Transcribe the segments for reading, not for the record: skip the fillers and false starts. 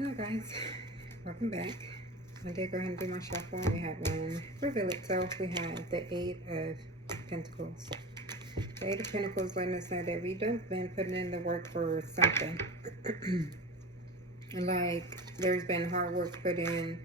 Hello guys, welcome back. I did go ahead and do my shuffle. We had one reveal itself. We had the Eight of Pentacles. The Eight of Pentacles letting us know that we've been putting in the work for something. Like there's been hard work put in.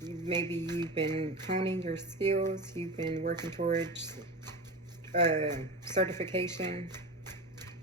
Maybe you've been honing your skills. You've been working towards certification.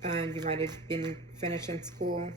You might have been finishing school.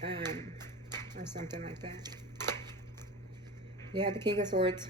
Or something like that. You have the King of Swords.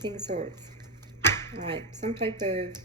King of Swords. Alright, some type of,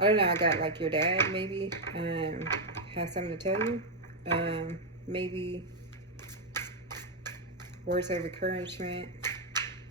I don't know, I got like your dad maybe has something to tell you. Maybe words of encouragement.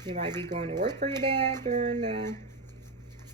You might be going to work for your dad during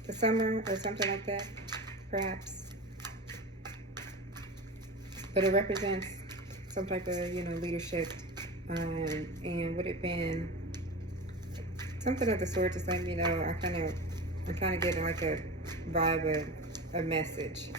the summer or something like that, perhaps. But it represents some type of, leadership. And would it been something of the sort, just letting me know, I kind of getting like a vibe of a message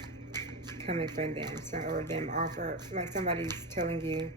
coming from them. So, or them offer, like somebody's telling you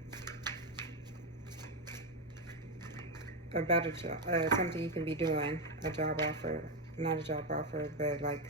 about a job, something you can be doing, a job offer, not a job offer, but like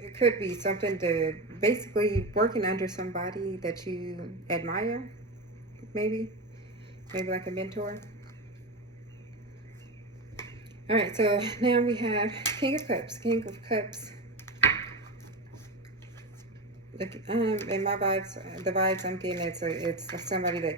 it could be something to basically working under somebody that you admire, maybe like a mentor. All right, so now we have King of Cups. King of Cups. In my vibes, the vibes I'm getting, it's somebody that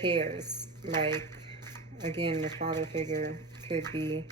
cares. Like, again, the father figure could be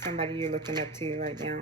somebody you're looking up to right now.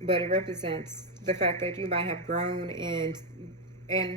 But it represents the fact that you might have grown in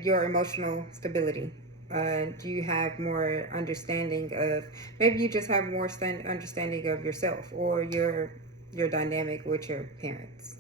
your emotional stability. You have more understanding of, maybe you just have more understanding of yourself or your dynamic with your parents,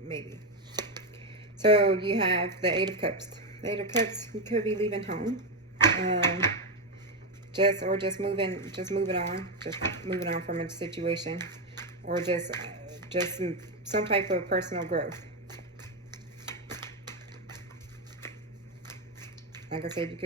maybe. So you have the Eight of Cups. The Eight of Cups, you could be leaving home, just moving on from a situation, or just some type of personal growth. Like I said,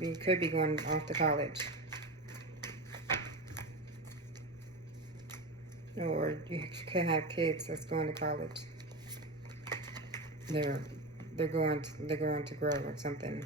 you could be going off to college, or you could have kids that's going to college. They're going to grow or something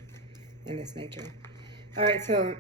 in this nature. All right, so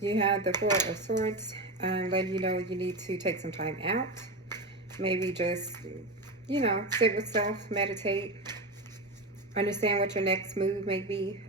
you have the Four of Swords, letting you know you need to take some time out. Maybe just, sit with self, meditate, understand what your next move may be.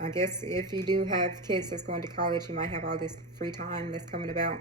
I guess if you do have kids that's going to college, you might have all this free time that's coming about,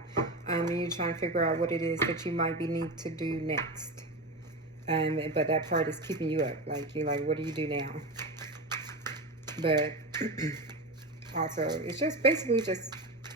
and you're trying to figure out what it is that you might need to do next. But that part is keeping you up. Like, you're like, what do you do now? But also, it's just basically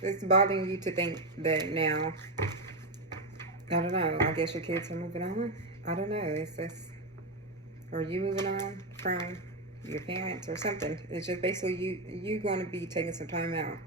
it's bothering you to think that now, I don't know, I guess your kids are moving on. I don't know. It's just, or you moving on from your parents or something. It's just basically you going to be taking some time out.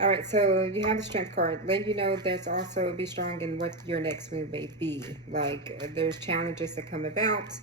All right, so you have the Strength card. Letting you know there's also be strong in what your next move may be. Like, there's challenges that come about,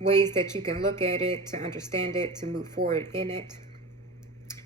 ways that you can look at it, to understand it, to move forward in it.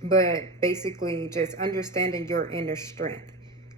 But basically just understanding your inner strength.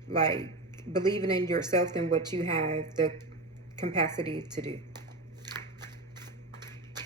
Like, believing in yourself and what you have the capacity to do.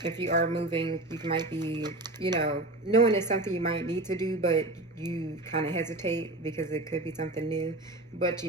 If you are moving, you might be, knowing it's something you might need to do, but you kind of hesitate because it could be something new. But,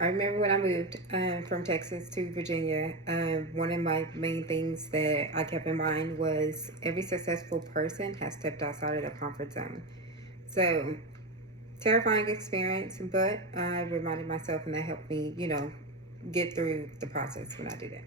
I remember when I moved from Texas to Virginia, one of my main things that I kept in mind was every successful person has stepped outside of their comfort zone. So, terrifying experience, but I reminded myself, and that helped me, get through the process when I did it.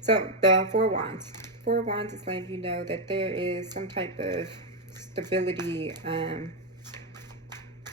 So, the Four of Wands. Four of Wands is letting you know that there is some type of stability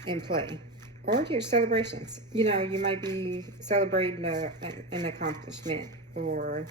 in play. Or your celebrations. You might be celebrating an accomplishment, or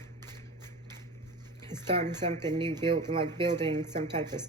starting something new, building some type of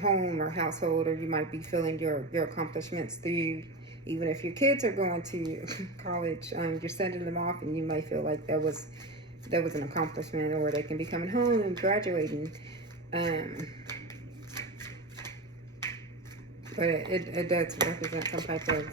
home or household, or you might be feeling your accomplishments through. Even if your kids are going to college, you're sending them off, and you might feel like that was that was an accomplishment, or they can be coming home and graduating. But it does represent some type of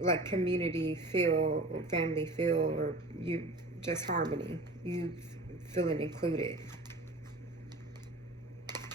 like community feel, or family feel, or you just harmony. You feeling included.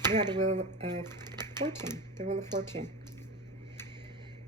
We have the Wheel of Fortune. The Wheel of Fortune.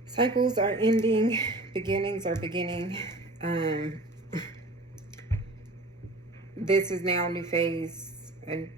Cycles are ending. Beginnings are beginning. This is now a new phase, and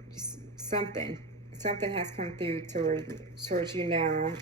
something has come through towards you now.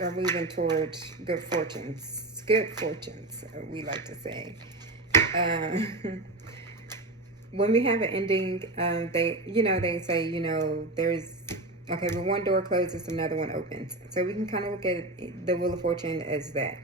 Are moving towards good fortunes. Good fortunes, we like to say. When we have an ending, they say, there's, okay, when one door closes, another one opens. So we can kind of look at the Wheel of Fortune as that.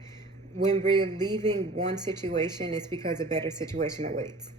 When we're leaving one situation, it's because a better situation awaits.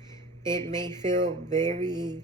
It may feel very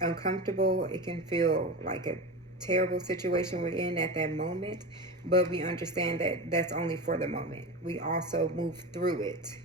uncomfortable. It can feel like a terrible situation we're in at that moment, but we understand that that's only for the moment. We also move through it,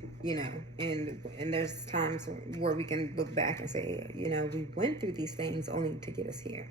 and there's times where we can look back and say, we went through these things only to get us here.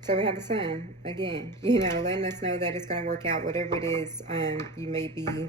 So we have the Sun again, letting us know that it's going to work out, whatever it is you may be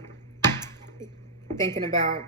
thinking about,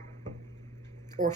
or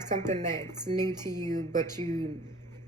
something that's new to you but you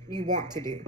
want to do,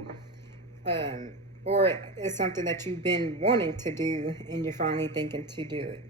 or it's something that you've been wanting to do and you're finally thinking to do it.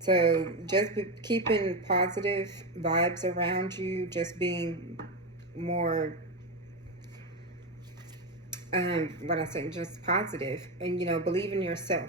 So just keeping positive vibes around you, just being more just positive, and believe in yourself,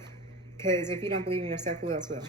because if you don't believe in yourself, who else will?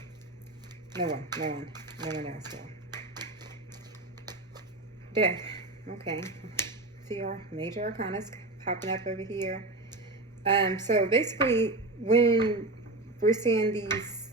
No one else will. Death. Okay. See our major arcanas popping up over here. So basically, when we're seeing these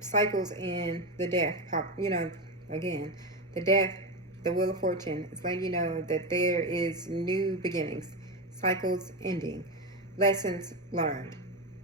cycles in the death pop, again, the death, the Wheel of Fortune, it's letting you know that there is new beginnings, cycles ending, lessons learned.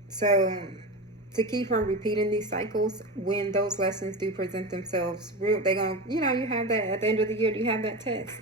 So to keep from repeating these cycles, when those lessons do present themselves, they're going to, you have that at the end of the year, you have that test.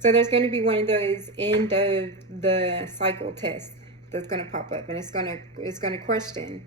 So there's going to be one of those end of the cycle tests that's going to pop up, and it's going to question,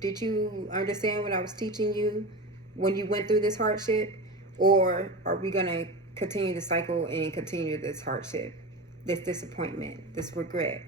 did you understand what I was teaching you when you went through this hardship, or are we going to continue the cycle and continue this hardship, this disappointment, this regret?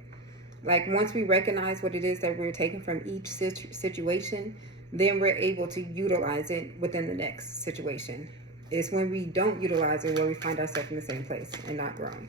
Like, once we recognize what it is that we're taking from each situation, then we're able to utilize it within the next situation. It's when we don't utilize it where we find ourselves in the same place and not growing.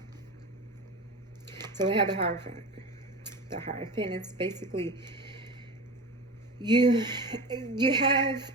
So we have the Hierophant. The Hierophant is basically, you have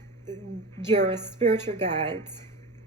your spiritual guides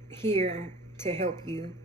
here to help you,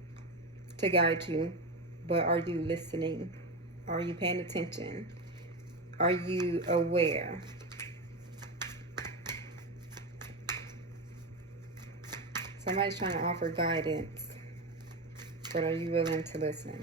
to guide you, but are you listening? Are you paying attention? Are you aware? Somebody's trying to offer guidance, but are you willing to listen?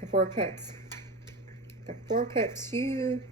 The Four Cups. The Four Cups, it's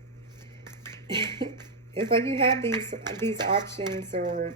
like you have these options or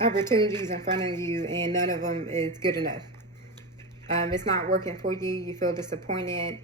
opportunities in front of you, and none of them is good enough. It's not working for you. You feel disappointed,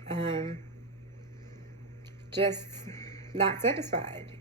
just not satisfied.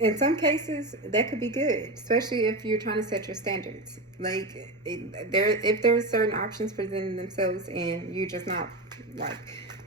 In some cases, that could be good, especially if you're trying to set your standards. Like, if there's certain options presenting themselves and you're just not like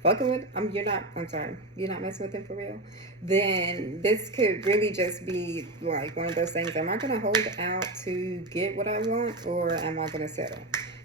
fucking with, you're not messing with them for real, then this could really just be like one of those things. Am I going to hold out to get what I want, or am I going to settle?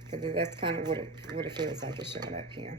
Because that's kind of what it feels like it's showing up here.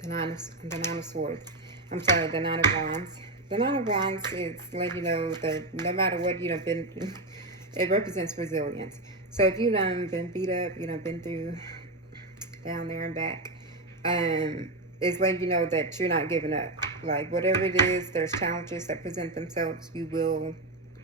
The Nine of Swords. The Nine of Wands. The Nine of Wands is letting you know that no matter what you've been, it represents resilience. So if you've been beat up, been through down there and back, it's letting you know that you're not giving up. Like, whatever it is, there's challenges that present themselves, you will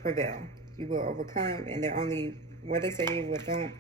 prevail. You will overcome, and they're only, what they say, don't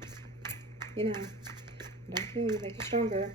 kill you, make you stronger.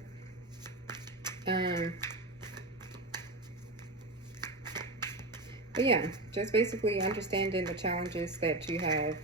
The But yeah, just basically understanding the challenges that you have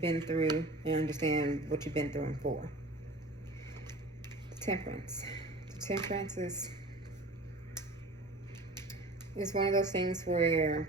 been through and understand what you've been through and for. The Temperance. The Temperance is one of those things where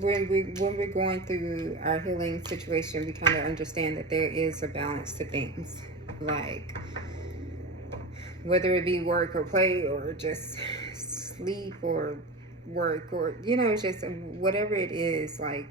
when we're going through our healing situation, we kind of understand that there is a balance to things, like whether it be work or play or just sleep or work, or it's just whatever it is. Like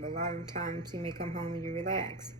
a lot of times you may come home and you relax,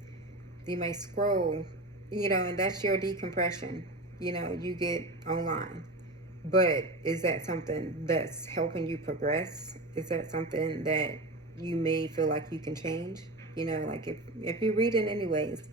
you may scroll, and that's your decompression. You get online, but is that something that's helping you progress? Is that something that you may feel like you can change? Like if you're reading anyways,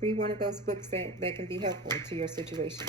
read one of those books that can be helpful to your situation.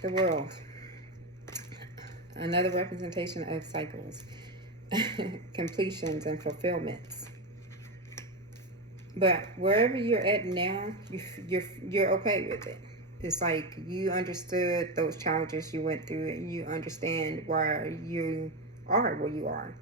The World. Another representation of cycles, completions, and fulfillments. But wherever you're at now, you're okay with it. It's like you understood those challenges you went through, and you understand why you are where you are,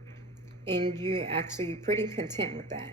and you're actually pretty content with that.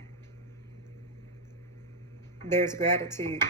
There's gratitude.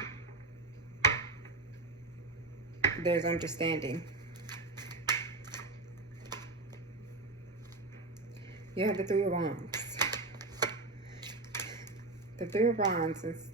There's understanding. You have the Three of Wands. The Three of Wands is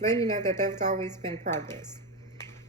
letting you know that there's always been progress.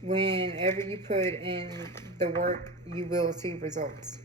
Whenever you put in the work, you will see results.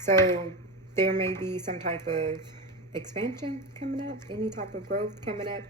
So there may be some type of expansion coming up, any type of growth coming up,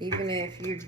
even if you're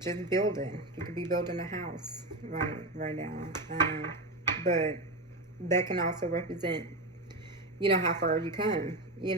just building. You could be building a house right now. But that can also represent, how far you come. You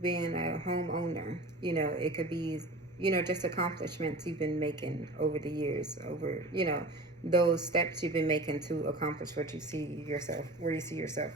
being a homeowner. It could be, just accomplishments you've been making over the years, those steps you've been making to accomplish what you see yourself, where you see yourself.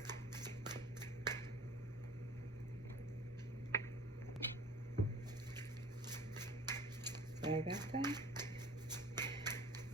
Sorry about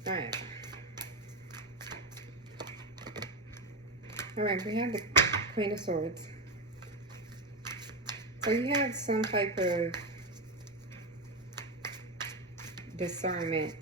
that. All right, we have the Queen of Swords. So you have some type of discernment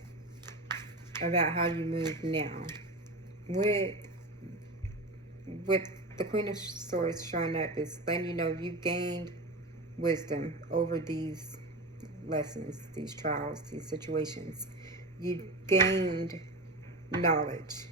about how you move now. With the Queen of Swords showing up, is letting you know you've gained wisdom over these lessons, these trials, these situations. You've gained knowledge.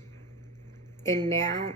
And now,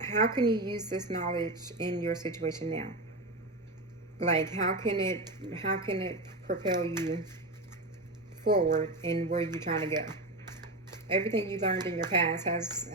how can you use this knowledge in your situation now? Like, how can it propel you forward in where you're trying to go? Everything you learned in your past has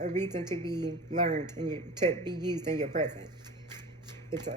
a reason to be learned and to be used in your present. It's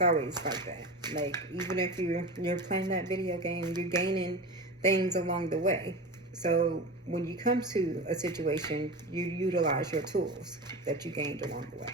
always like that. Like, even if you're playing that video game, you're gaining things along the way. So when you come to a situation, you utilize your tools that you gained along the way.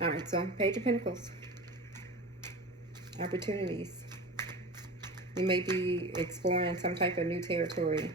All right, so Page of Pentacles. Opportunities. You may be exploring some type of new territory,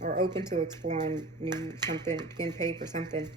or open to exploring something, getting paid for something,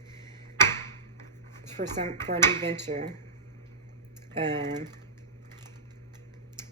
for a new venture.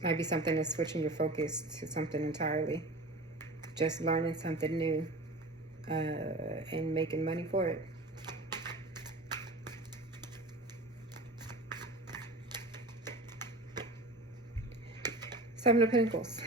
Might be something that's switching your focus to something entirely. Just learning something new and making money for it. Seven of Pentacles.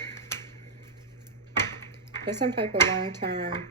There's some type of long-term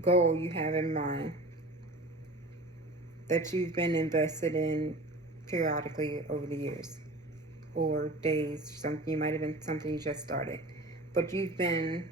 goal you have in mind that you've been invested in periodically over the years, or days. Something, you might have been something you just started, but you've been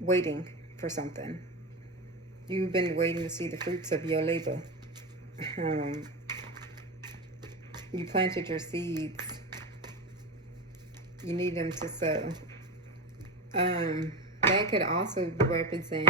waiting for something. You've been waiting to see the fruits of your labor. You planted your seeds. You need them to sow. That could also represent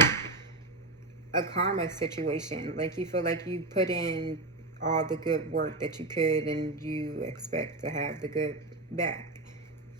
a karma situation. Like, you feel like you put in all the good work that you could, and you expect to have the good back.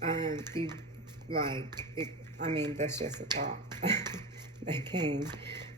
That's just a thought. that came.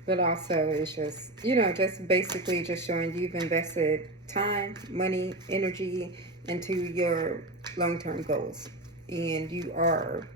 But also, it's just, you know, just basically just showing you've invested time, money, energy into your long-term goals. And you are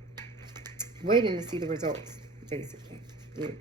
waiting to see the results, basically.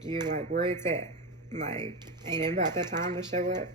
You're like, where is that? Like, ain't it about that time to show up?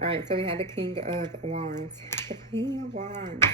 All right, so we had the King of Wands. The Queen of Wands.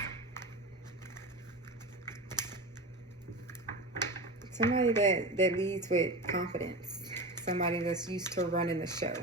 Somebody that leads with confidence. Somebody that's used to running the show.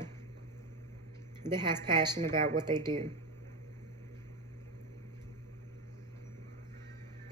That has passion about what they do.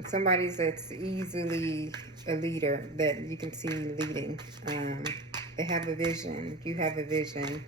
Somebody that's easily a leader that you can see leading. They have a vision. You have a vision.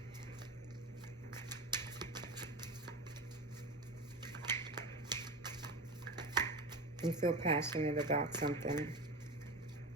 You feel passionate about something.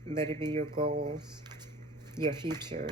Let it be your goals, your future.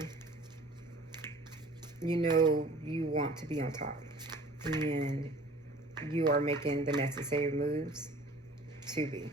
You know you want to be on top. And you are making the necessary moves to be.